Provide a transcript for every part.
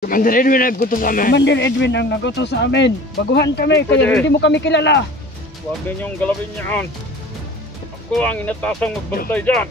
Commander Edwin nagutos sa amin. Commander Edwin ang nagutos sa amin. Baguhan kami, kaya hindi mo kami kilala. Huwag ninyong galawin niyan. Ako ang inatasang magbantay dyan.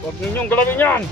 Huwag ninyong galawin yan.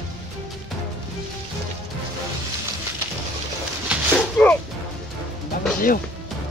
Bago sa'yo.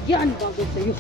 Yan, bago sa'yo.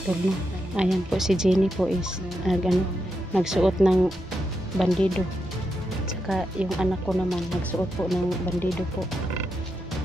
Tulong. Ayan po si Jenny po is nagsuot ng bandido. Saka yung anak ko naman nagsuot po ng bandido po.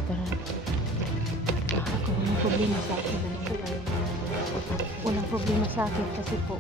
Para ako walang problema sa akin. Walang problema sa akin kasi po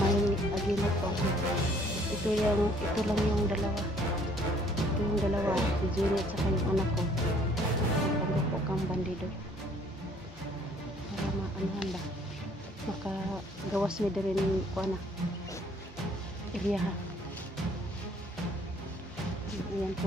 may aginat po ako. Ito lang yung dalawa. Ito yung dalawa, si Jenny at saka yung anak ko. Nagpanggap po kang bandido. Para maanahan ba? Makagawas mi din ko na area ha. Ayan po.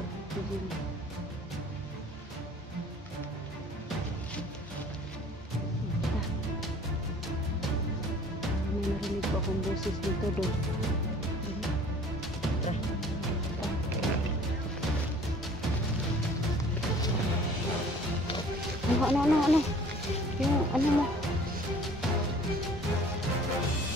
May narinig po akong boses dito doon. Ano? Yung ano mo?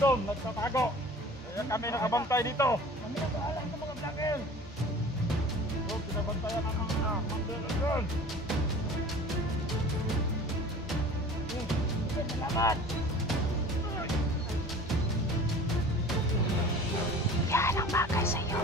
Doon, nagtatago. Kaya kami nakabantay dito. Kami nag-aalam sa mga vlogger. So, pinabantayan ang mga mandela doon. Salamat. Yan ang bagay sa'yo.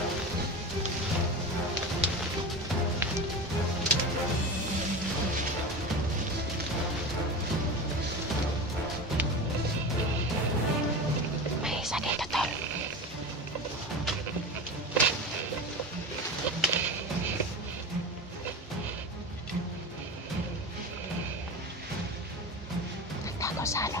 Sana.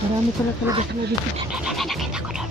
Marami pala talaga sila dito. Nakita ko doon.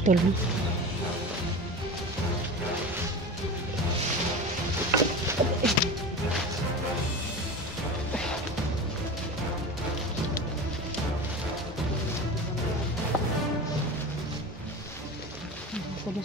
Putol no.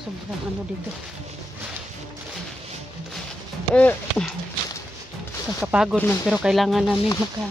Sobrang ano dito. Kakapagod man pero kailangan namin maka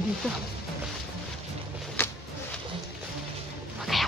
dito. Okay.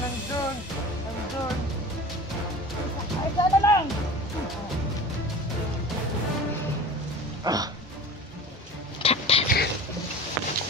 Nandun. Ay, sana lang.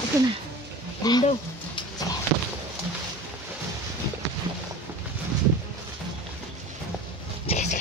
Ito na. Window. Sige.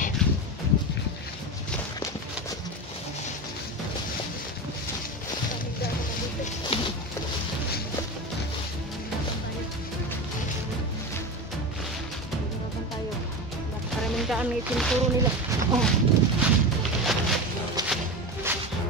Daan ng itinuturo nila. Oh.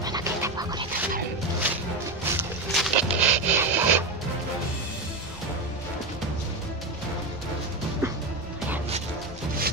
Nakita pa ako nito. Ayan.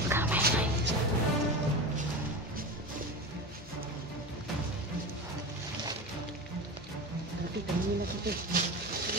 Kamay na. Dito nila dito.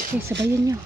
Okay, sabayan nyo.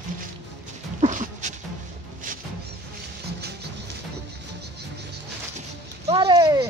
Pare!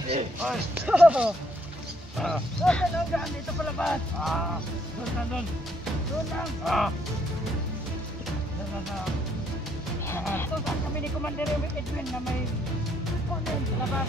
Saan ang daan dito palabas? Doon. Doon lang. Ito saan kami ni Commander Edwin na may konten palabas.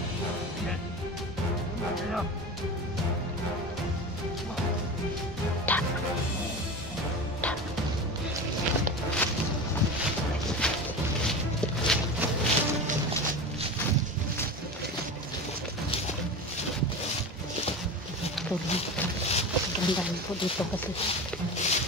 Sobrang dami po dito kasi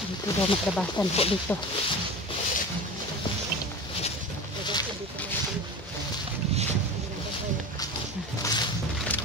dito daw maglabasan po dito.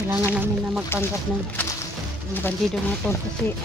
Kailangan namin na magpanggap ng mga bandido mga tol kasi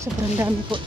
sobrang dami po.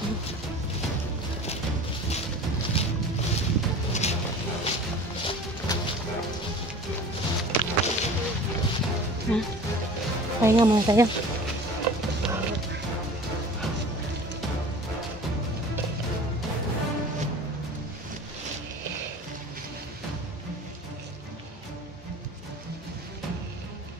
Ha? Pahinga muna tayo.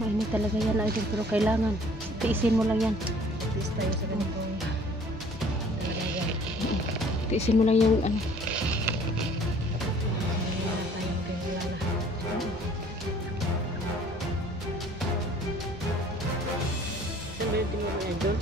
Mainit talaga yan idol pero kailangan tiisin mo lang yan. Tiis tayo sa ganitong talaga. Tiisin mo lang yung ano. Saan ba yung tinuro niya doon?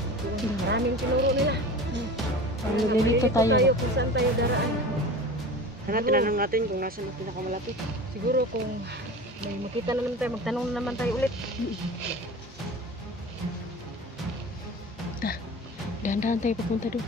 Maraming tinuro nila. Dito tayo. Kung saan tayo daraan. Hanapin na lang natin kung nasa na pinakamalapit. Siguro kung may makita naman tayo, magtanong naman tayo ulit. Dahan-dahan tayo papunta doon.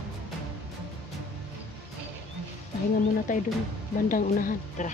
Pahinga muna tayo doon. Bandang unahan. Tara.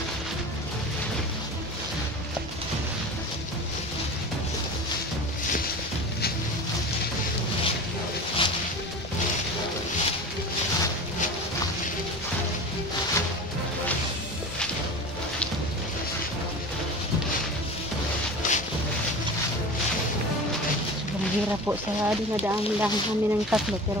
Mahirap po sa dinadaan namin ng tatlo pero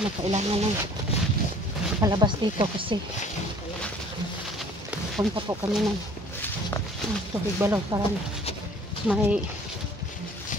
kailangan lang palabas dito kasi punta po kami ng tubig balong para may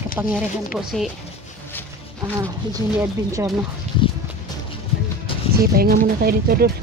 kapangyarihan po si Journey Adventure no. Sige, pahinga muna tayo dito doon.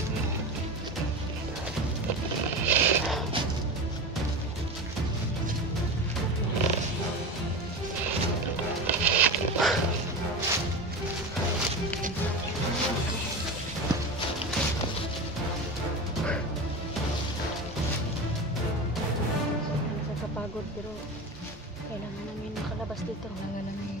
makalabas dito. Kailangan namin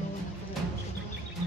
gumawa ng proseso.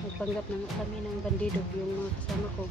Nagpanggap na nga kami ng bandido, yung mga kasama ko,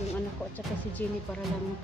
yung anak ko at saka si Jenny para lang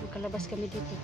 makalabas kami dito.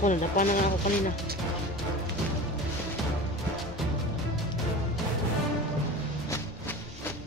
Wala na pa na nga ako kanina.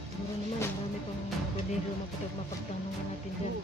Siguro naman, marami pang bandero mapagtanungan natin dyan.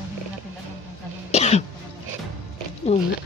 Hindi natin alam kung saan ang palabas. Oo nga.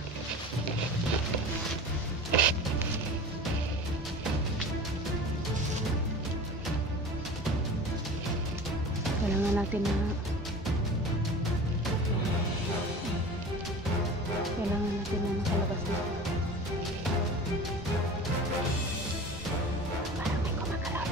Kailangan natin na makalabas dito. Parang may kumagalaw.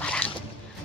Parang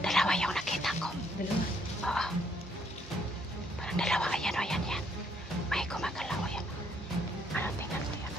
dalawa yung nakita ko. Dalawa. Oo. Parang dalawa. Ayan o, yan. May kumagalaw. Ayan. Ano, tingnan mo yan.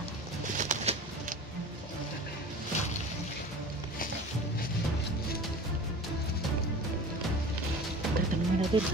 Tatanungin natin.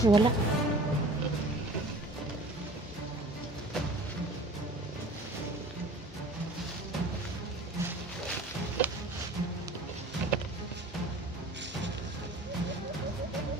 Wala.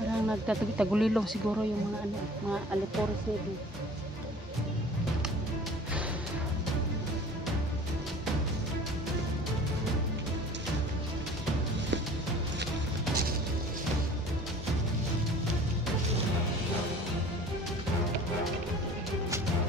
Parang nagtagulilong siguro yung mga alipores nito.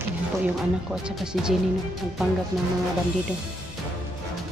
Yan po yung anak ko at saka si Jenny no, nagpanggap ng mga bandido.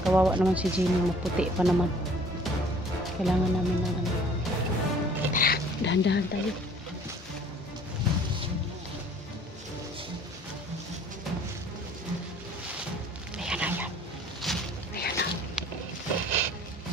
Kawawa naman si Jenny, maputi pa naman. Kailangan namin ng ano. Dahan-dahan tayo. Ayan na yan. Ayan na.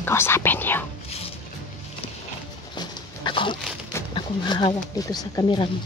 Kausapin niyo. Akong hahawak dito sa kamera mo.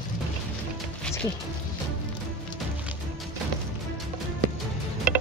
Sige.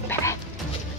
Bebe,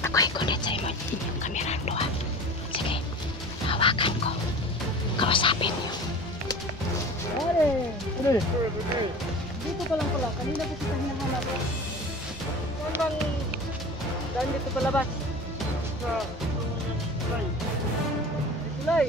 ako i-connect sa inyong kamera ito ha. Sige. Hawakan ko. Kausapin niyo. Dito pa lang pala. Kanina ko kita hinahanap. Saan bang daan dito palabas? Sa tulay. Tulay.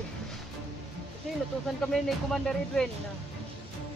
Kasi natusan kami ni Commander Edwin na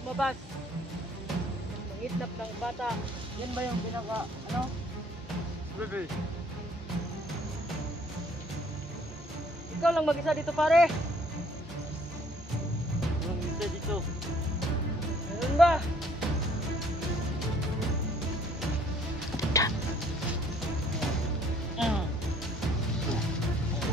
lumabas. Mangitnap ng bata. Yan ba yung ano? Bebe. Ikaw lang mag-isa dito pare. Walang isa dito. Meron ba?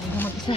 Ikaw mag-isa.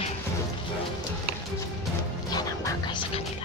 Yan ang bagay sa kanila.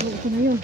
Ito na yun.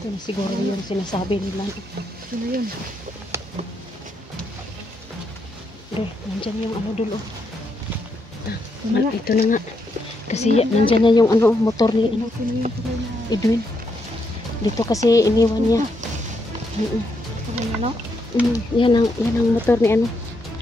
Ito na siguro yung sinasabi nila. Ito na yun. Dol, nandyan yung ano dol. Ito na nga. Kasi nandyan na yung ano, motor ni ano, Edwin. Dito kasi iniwan niya. Ano? Yan ang motor ni ano.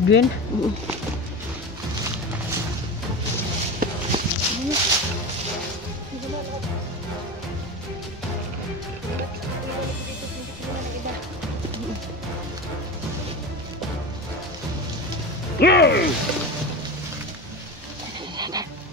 Edwin?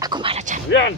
Ako mahala dyan. Yan!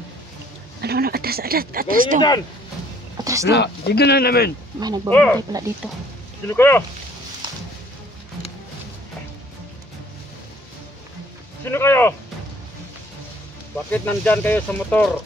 Ano, atras Gawin niyo daw. dyan! Atras Basta, dito na namin. may nagbabantay pala dito. Sino kayo? Sino kayo? Bakit nandyan kayo sa motor?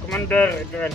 Commander Edwin.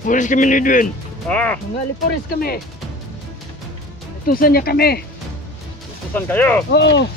Pulis kami ni Edwin. Ah, Mga liporis kami. Utusan niya kami. utusan kayo. Oo.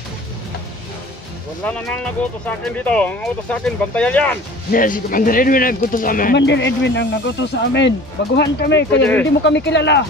Wala namang nag-utos sa akin dito. Ang utos sa akin, bantayan yan. Si Commander Edwin nagkutos sa amin. Commander Edwin ang nagutos sa amin. Baguhan kami, kaya Pwede. hindi mo kami kilala.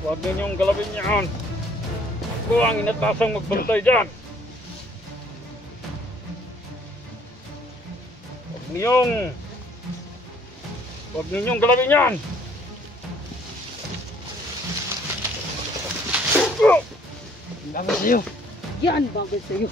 Huwag ninyong galawin yan. Ako ang inatasang magbantay dyan. Huwag ninyong galawin yan. Bago sa'yo. Yan bagay sa'yo.